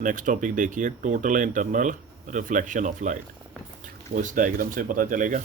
Next topic देखिए, total internal reflection of light. वो इस डायग्राम से पता चलेगा।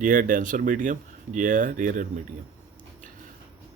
ये है डेंसर मीडियम, ये है रेयर मीडियम।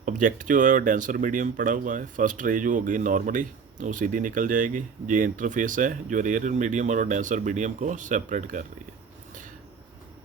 ऑब्जेक्ट जो है वो डेंसर मीडियम पड़ा हुआ है। फर्स्ट रे जो होगी नॉर्मली वो सीधी निकल जाएगी। ये इंटरफेस है जो रेयर मीडियम और डेंसर मीडियम को सेपरेट कर रही है।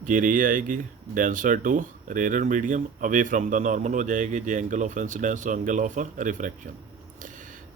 ये रे आएगी denser to rare medium, away from the normal हो जाएगी। ये एंगल ऑफ इंसिडेंस और angle of refraction.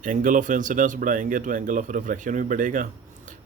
Angle of incidence बढ़ाएंगे तो एंगल ऑफ रिफ्रैक्शन भी बढ़ेगा।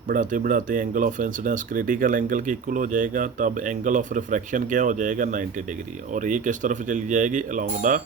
बढ़ाते बढ़ाते angle of incidence critical angle के इक्वल हो जाएगा। तब एंगल ऑफ रिफ्रैक्शन क्या हो जाएगा, 90 डिग्री। और ये किस तरफ चली जाएगी, अलॉन्ग द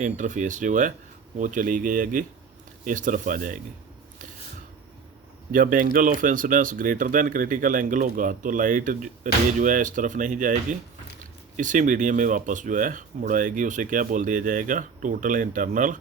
इंटरफेस जो है वो चली जाएगी, इस तरफ आ जाएगी। जब angle of incidence greater than critical angle होगा तो लाइट रे जो है इस तरफ नहीं जाएगी, इसी मीडियम में वापस जो है मुड़ आएगी। उसे क्या बोल दिया जाएगा, total internal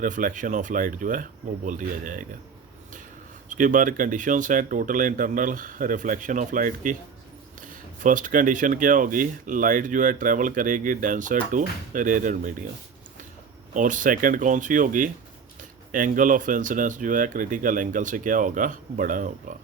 reflection of light जो है वो बोल दिया जाएगा। उसके बाद कंडीशंस है total internal reflection of light की। फर्स्ट कंडीशन क्या होगी, लाइट जो है ट्रैवल करेगी डेंसर टू रेयर मीडियम। और सेकंड कौन सी होगी, एंगल ऑफ इंसिडेंस जो है क्रिटिकल एंगल से क्या होगा, बड़ा होगा,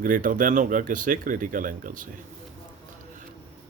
ग्रेटर देन होगा किससे, क्रिटिकल एंगल से।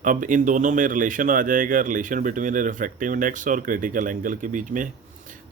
अब इन दोनों में रिलेशन आ जाएगा, रिलेशन बिटवीन रिफ्रैक्टिव इंडेक्स और क्रिटिकल एंगल के बीच में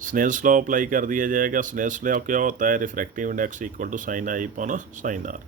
स्नेल्स लॉ अप्लाई कर दिया जाएगा। स्नेल्स लॉ क्या होता है, refractive index equal to sine i upon sine r.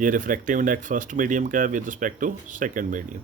ये रिफ्रैक्टिव इंडेक्स फर्स्ट मीडियम का है with respect to second medium.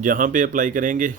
जहाँ पे अप्लाई करेंगे,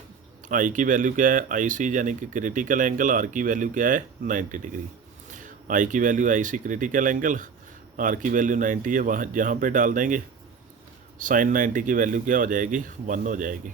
आई की वैल्यू क्या है, आई सी यानी कि क्रिटिकल एंगल, आर की वैल्यू क्या है 90 डिग्री। आई की value i c critical angle, r की वैल्यू 90 है। वहाँ जहाँ पे डाल देंगे साइन 90 की वैल्यू क्या हो जाएगी, 1 हो जाएगी।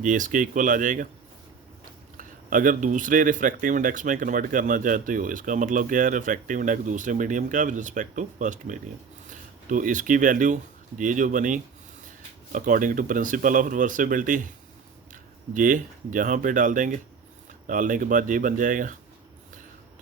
ये इसके इक्वल आ जाएगा। अगर दूसरे रिफ्रैक्टिव इंडेक्स में कन्वर्ट करना चाहते हो, इसका मतलब क्या है, रिफ्रैक्टिव इंडेक्स दूसरे मीडियम का with respect to first medium, तो इसकी वैल्यू ये जो बनी according to principle of reversibility, ये जहाँ पे डाल देंगे, डालने के बाद ये बन जाएगा।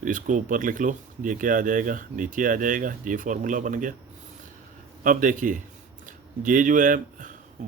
तो इसको ऊपर लिख लो, ये क्या आ जाएगा, नीचे आ जाएगा। ये फार्मूला बन गया। अब देखिए ये जो है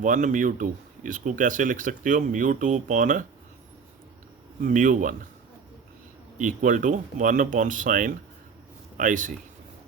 1 म्यू 2, इसको कैसे लिख सकते हो, mu 2 upon mu 1 equal to 1 upon sine I C.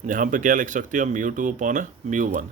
यहाँ पे क्या लिख सकते हो, म्यू 2 अपॉन म्यू 1।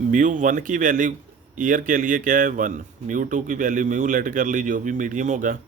म्यू 1 की वैल्यू ईयर के लिए क्या है 1, म्यू 2 की वैल्यू म्यू लेट कर ली, जो भी मीडियम होगा।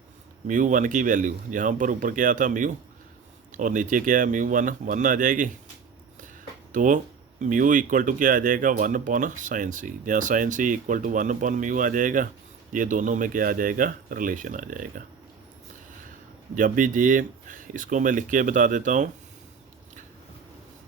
म्यू 1 की वैल्यू यहाँ पर ऊपर क्या था म्यू, और नीचे क्या है म्यू 1 आ जाएगी। तो म्यू इक्वल टू क्या आ जाएगा, 1 अपॉन साइन सी, जहाँ sine C equal to 1 upon mu आ जाएगा। ये दोनों में क्या आ जाएगा, रिलेशन आ जाएगा। जब भी ये इसको मैं लिख के बता देता हूँ,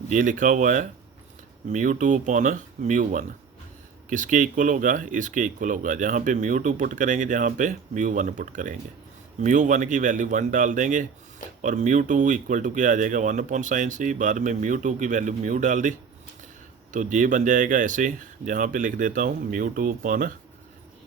ये लिखा हुआ है म्यू 2 अपॉन म्यू 1 किसके इक्वल होगा, इसके इक्वल होगा। जहाँ पे म्यू 2 पुट करेंगे, जहाँ पे म्यू 1 पुट करेंगे। म्यू 1 की वैल्यू 1 डाल देंगे और म्यू 2 इक्वल टू क्या आ जाएगा, 1 अपॉन साइन सी। बाद में म्यू 2 की वैल्यू म्यू डाल दी, तो ये बन जाएगा ऐसे। जहाँ पे लिख देता हूँ mu 2 upon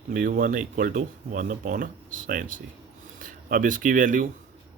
mu 1 equal to 1 upon sine C. अब इसकी वैल्यू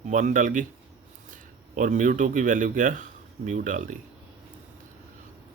1 डाल गई और म्यू 2 की वैल्यू क्या, म्यू डाल दी,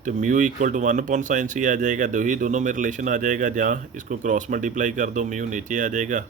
तो mu equal to 1 upon sine C आ जाएगा। दोनों में रिलेशन आ जाएगा। जहाँ इसको क्रॉस मल्टीप्लाई कर दो, म्यू नीचे आ जाएगा,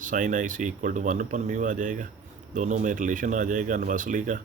sine I C equal to 1 upon mu आ जाएगा। दोनों में रिलेशन आ जाएगा इन्वर्सली का।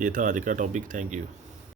ये था आज का टॉपिक। Thank you.